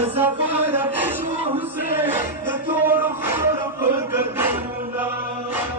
زفاره شو حسين دكتور خلق قدرنا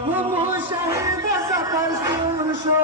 ومشاهد زفرستون شو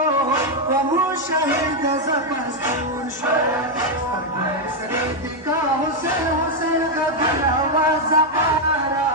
ومشاهد زفرستون شو سريدك حسين حسين قدرنا وزفاره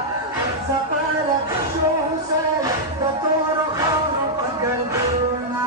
زفاره شو حسين دكتور خلق قدرنا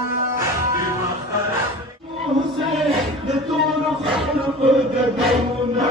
حسين دكتور خلق قدرنا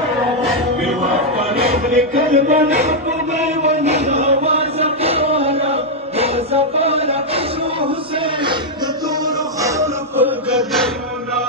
بوقت كربلاء قبي والهوى زفاره وزفاره شو حسين دكتور خلق قدرنا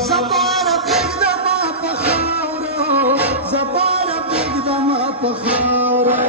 زفاره بقدما بخاورو زفاره بقدما بخاورو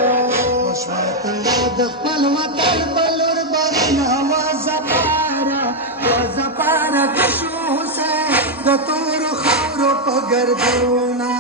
وشوات الله دخل وطن بلور بغنا وزفاره وزفاره شو حسين دكتور خاورو بقردونا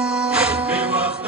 بوقت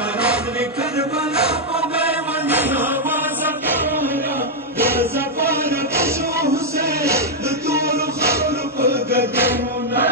كربلاء قبي والهوى زفاره وزفاره شو حسين دكتور خلق قدرنا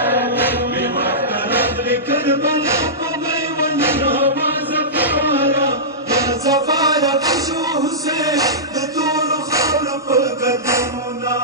بوقت كربلاء قبي والهوى زفاره وزفاره شو حسين دكتور خلق قدرنا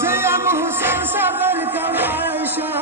زيام حسين صبر كوايشا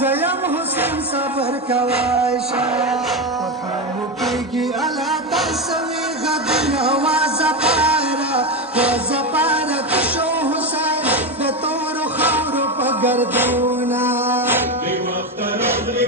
زيام حسين صبر كوايشا وفهمو بيجي على تسوي غدنا وزفارة وزفارة شو حسين بطور خور بقردونا بوقت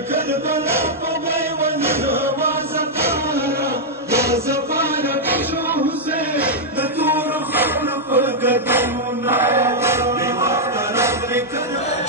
كربلاء قبي والهوى زفاره وزفاره شو حسين دكتور خلق قدرنا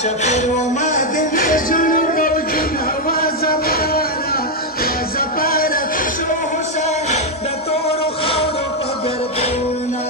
شكر وما دنيا جنوب وجنها وزفارة وزفارة شو حسين بطور خور بقردونا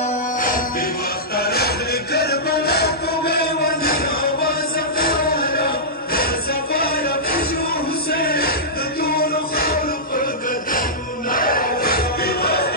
بوقت كربلاء قبي والهوى زفاره وزفاره شو حسين دكتور خلق قدرنا بوقت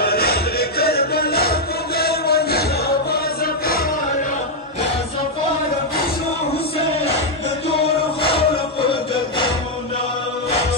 كربلاء قبي والهوى زفاره وزفاره شو حسين دكتور خلق قدرنا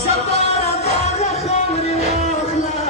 زفارة داغ خوري واخلا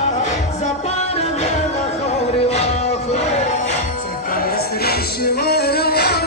زفارة داغ خوري واخلا سكر شوية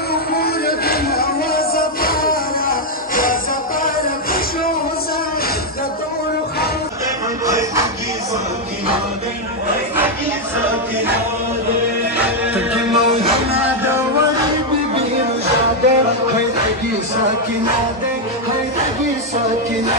ومورتنا وزفارة وزفارة شو حسين دكتور خور تكي موجنا دوري بيبي رجادة هاي تكي ساكنة دي هاي تكي ساكنة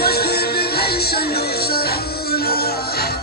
واشتي بالعيشة يوصلونا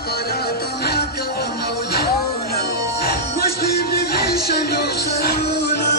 قرات مكة وموجونا واشتي بالعيشة يوصلونا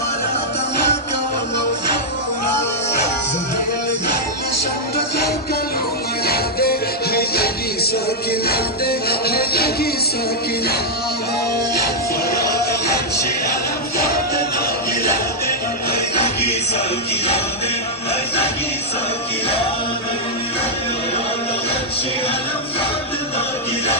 قرات مكة وموجونا زدل قلبي شمرك الكلمة يدي هيدي ساكنة دي هيدي ساكنة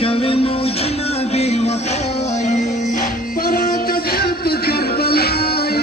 كوي موجنا بوفاي فرات قلب كربلاي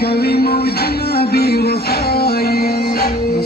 كوي موجنا بوفاي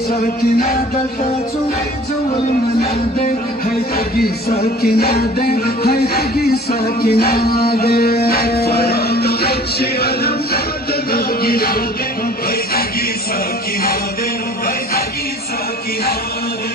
ساكنة دلفاتو زول منادي هاي تجي ساكنة دي هاي تجي ساكنة دي فرات غشي ألم فرد نغيرادي هاي تجي ساكنة دي هاي تجي ساكنة دي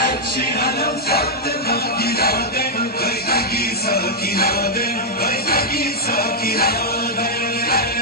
غشي ألم فرد نغيرادي هاي تجي ساكنة دي هاي تجي ساكنة دي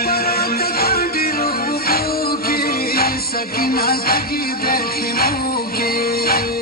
فرات قلبي ربوكي ساكنة تجي بخموكي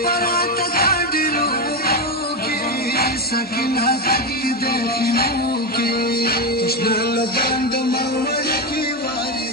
فرات قلبي ربوكي ساكنة تجي بخموكي تشنال بند موركي واري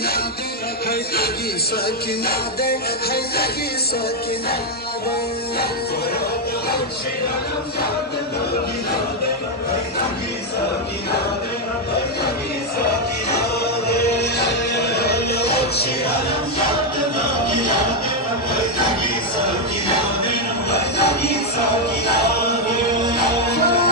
هاي تجي ساكنة دي هاي تجي ساكنة دي فرات غشي ألم فرد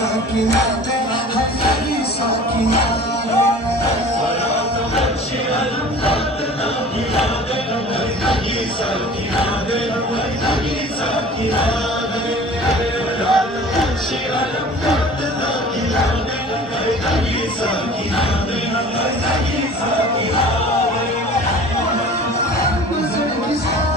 साकिना दे हयागी साकिना दे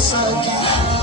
Sakina,